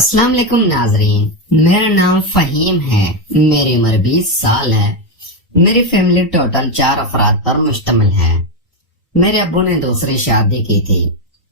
السلام علیکم ناظرین، میرا نام فہیم ہے، میری عمر 20 سال ہے۔ میری فیملی ٹوٹل 4 افراد پر مشتمل ہے۔ میرے ابو نے دوسری شادی کی تھی۔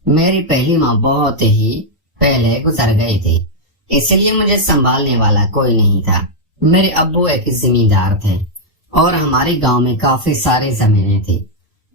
میری پہلی ماں بہت ہی پہلے گزر گئی تھی، اس لیے مجھے سنبھالنے والا کوئی نہیں تھا۔ میرے ابو ایک زمیندار تھے اور ہماری گاؤں میں کافی ساری زمینیں تھی،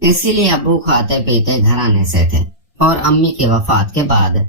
اسی لیے ابو کھاتے پیتے گھرانے سے تھے۔ اور امی کی وفات کے بعد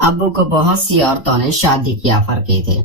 ابو کو بہت سی عورتوں نے شادی کی آفر کی تھی،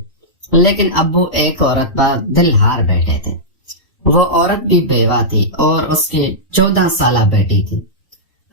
لیکن ابو ایک عورت پر دل ہار بیٹھے تھے۔ وہ عورت بھی بیوہ تھی اور اس کی 14 سالہ بیٹی تھی۔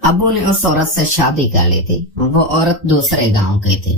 ابو نے اس عورت سے شادی کر لی تھی۔ وہ عورت دوسرے گاؤں کی تھی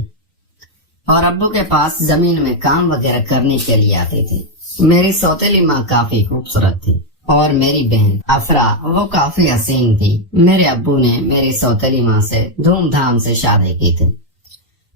اور ابو کے پاس زمین میں کام وغیرہ کرنے کے لیے آتی تھی۔ میری سوتیلی ماں کافی خوبصورت تھی اور میری بہن افرا وہ کافی حسین تھی۔ میرے ابو نے میری سوتیلی ماں سے دھوم دھام سے شادی کی تھی۔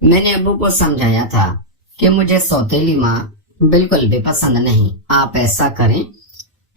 میں نے ابو کو سمجھایا تھا کہ مجھے سوتیلی ماں بالکل بھی پسند نہیں، آپ ایسا کریں،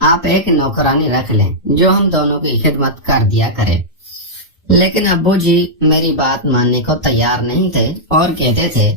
آپ ایک نوکرانی رکھ لیں جو ہم دونوں کی خدمت کر دیا کرے۔ لیکن ابو جی میری بات ماننے کو تیار نہیں تھے اور کہتے تھے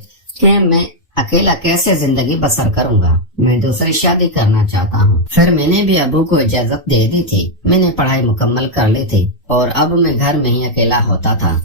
کہ میں اکیلا کیسے زندگی بسر کروں گا، میں دوسری شادی کرنا چاہتا ہوں۔ پھر میں نے بھی ابو کو اجازت دے دی تھی۔ میں نے پڑھائی مکمل کر لی تھی اور اب میں گھر میں ہی اکیلا ہوتا تھا۔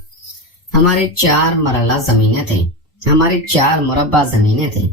ہماری 4 مرلہ زمینیں تھیں، ہماری 4 مربع زمینیں تھیں،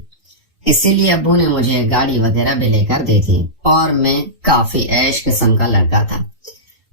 اسی لیے ابو نے مجھے گاڑی وغیرہ بھی لے کر دی تھی اور میں کافی عیش قسم کا لڑکا تھا۔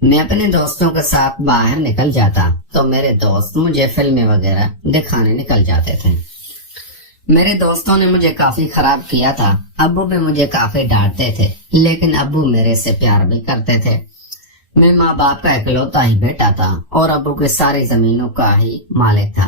میں اپنے دوستوں کے ساتھ باہر نکل جاتا تو میرے دوست مجھے فلمیں وغیرہ دکھانے نکل جاتے تھے۔ میرے دوستوں نے مجھے کافی خراب کیا تھا، ابو بھی مجھے کافی ڈانٹتے تھے، لیکن ابو میرے سے پیار بھی کرتے تھے۔ میں ماں باپ کا اکلوتا ہی بیٹا تھا اور ابو کے ساری زمینوں کا ہی مالک تھا،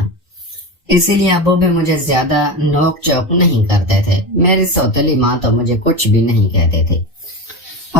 اسی لیے ابو بھی مجھے زیادہ نوک چوک نہیں کرتے تھے۔ میری سوتیلی ماں تو مجھے کچھ بھی نہیں کہتے تھے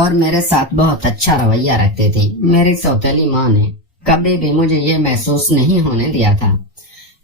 اور میرے ساتھ بہت اچھا رویہ رکھتی تھی۔ میری سوتیلی ماں نے کبھی بھی مجھے یہ محسوس نہیں ہونے دیا تھا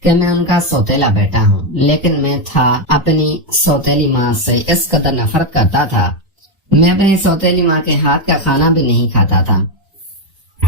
کہ میں ان کا سوتیلا بیٹا ہوں، لیکن میں تھا اپنی سوتیلی ماں سے اس قدر نفرت کرتا تھا۔ میں اپنی سوتیلی ماں کے ہاتھ کا کھانا بھی نہیں کھاتا تھا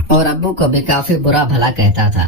اور ابو کو بھی کافی برا بھلا کہتا تھا،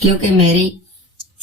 کیونکہ میری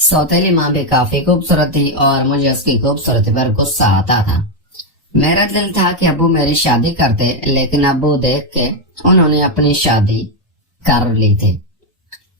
سوتیلی ماں بھی کافی خوبصورت تھی اور مجھے اس کی خوبصورتی پر غصہ آتا تھا۔ میرا دل تھا کہ ابو میری شادی کرتے، لیکن ابو دیکھ کے انہوں نے اپنی شادی کر لی تھی۔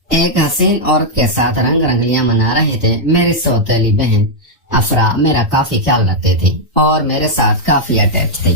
ایک حسین عورت کے ساتھ رنگ رنگلیاں منا رہے تھے۔ میری سوتیلی بہن افرا میرا کافی خیال رکھتی تھی اور میرے ساتھ کافی اٹیچ تھی۔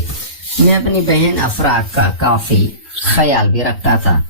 میں اپنی بہن افرا کا کافی خیال بھی رکھتا تھا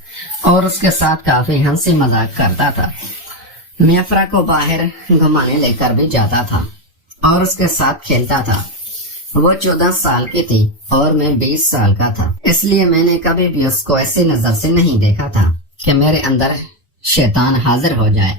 اور اس کے ساتھ کافی ہنسی مذاق کرتا تھا۔ میں افرا کو باہر گھمانے لے کر بھی جاتا تھا اور اس کے ساتھ کھیلتا تھا۔ وہ 14 سال کی تھی اور میں 20 سال کا تھا، اس لیے میں نے کبھی بھی اس کو ایسی نظر سے نہیں دیکھا تھا کہ میرے اندر شیطان حاضر ہو جائے۔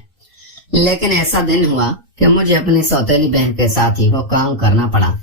لیکن ایسا دن ہوا کہ مجھے اپنی سوتیلی بہن کے ساتھ ہی وہ کام کرنا پڑا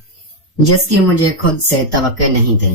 جس کی مجھے خود سے توقع نہیں تھی۔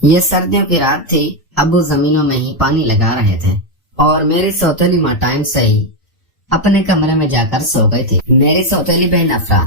یہ سردیوں کی رات تھی، ابو زمینوں میں ہی پانی لگا رہے تھے اور میری سوتیلی ماں ٹائم سے ہی اپنے کمرے میں جا کر سو گئی تھی۔ میری سوتیلی بہن افرا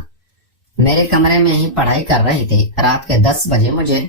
میرے کمرے میں ہی پڑھائی کر رہی تھی۔ رات کے 10 بجے مجھے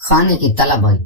کھانے کی طلب ہوئی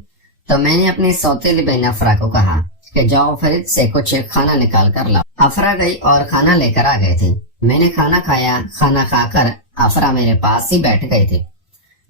تو میں نے اپنی سوتیلی بہن افرا کو کہا کہ جاؤ فریج سے کچھ کھانا نکال کر لاؤ۔ افرا گئی اور کھانا لے کر آ گئی تھی۔ میں نے کھانا کھایا، کھانا کھا کر افرا میرے پاس ہی بیٹھ گئی تھی۔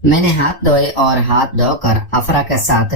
میں نے ہاتھ دھوئے اور ہاتھ دھو کر افرا کے ساتھ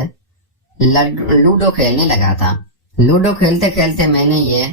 لوڈو کھیلنے لگا تھا۔ لوڈو کھیلتے کھیلتے میں نے یہ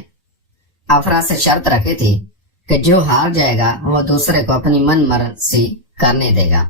افرا سے شرط رکھی تھی کہ جو ہار جائے گا وہ دوسرے کو اپنی من مرضی کرنے دے گا۔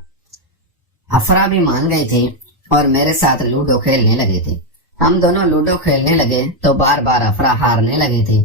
افرا بھی مان گئی تھی اور میرے ساتھ لوڈو کھیلنے لگی تھی۔ ہم دونوں لوڈو کھیلنے لگے تو بار بار افرا ہارنے لگی تھی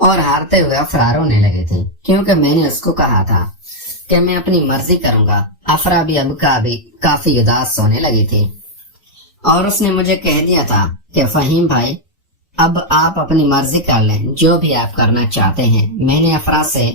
اور ہارتے ہوئے افرا رونے لگی تھی، کیونکہ میں نے اس کو کہا تھا کہ میں اپنی مرضی کروں گا۔ افرا بھی اب کافی اداس ہونے لگی تھی اور اس نے مجھے کہہ دیا تھا کہ فہیم بھائی اب آپ اپنی مرضی کر لیں، جو بھی آپ کرنا چاہتے ہیں۔ میں نے افرا سے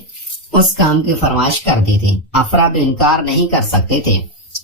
اس کام کی فرمائش کر دی تھی۔ افرا بھی انکار نہیں کر سکتی تھی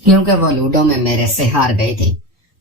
کیونکہ وہ لوڈو میں میرے سے ہار گئی تھی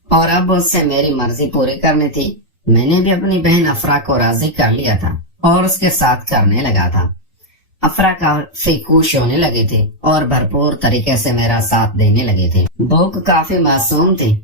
اور اب اس سے میری مرضی پوری کرنی تھی۔ میں نے بھی اپنی بہن افرا کو راضی کر لیا تھا اور اس کے ساتھ کرنے لگا تھا۔ افرا کافی خوش ہونے لگی تھی اور بھرپور طریقے سے میرا ساتھ دینے لگی تھی۔ بھوک کافی معصوم تھی،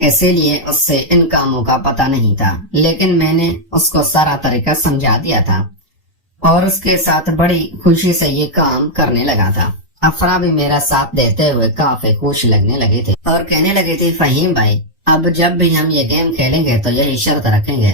اسی لیے اس سے ان کاموں کا پتہ نہیں تھا، لیکن میں نے اس کو سارا طریقہ سمجھا دیا تھا اور اس کے ساتھ بڑی خوشی سے یہ کام کرنے لگا تھا۔ افرا بھی میرا ساتھ دیتے ہوئے کافی خوش لگنے لگے تھے اور کہنے لگے تھے فہیم بھائی اب جب بھی ہم یہ گیم کھیلیں گے تو یہی شرط رکھیں گے،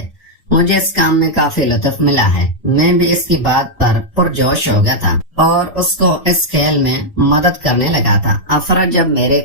مجھے اس کام میں کافی لطف ملا ہے۔ میں بھی اس کی بات پر پرجوش ہو گیا تھا اور اس کو اس کھیل میں مدد کرنے لگا تھا۔ افرا جب میرے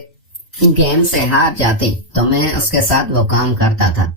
گیم سے ہار جاتی تو میں اس کے ساتھ وہ کام کرتا تھا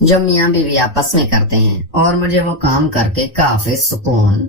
جو میاں بیوی آپس میں کرتے ہیں اور مجھے وہ کام کر کے کافی سکون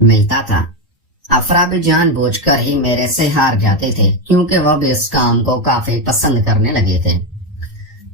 ملتا تھا۔ افرا بھی جان بوجھ کر ہی میرے سے ہار جاتے تھے کیونکہ وہ بھی اس کام کو کافی پسند کرنے لگے تھے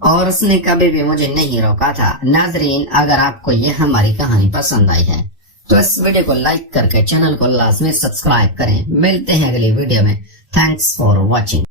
اور اس نے کبھی بھی مجھے نہیں روکا تھا۔ ناظرین، اگر آپ کو یہ ہماری کہانی پسند آئی ہے تو اس ویڈیو کو لائک کر کے چینل کو لازمی سبسکرائب کریں۔ ملتے ہیں اگلی ویڈیو میں۔ Thanks for watching.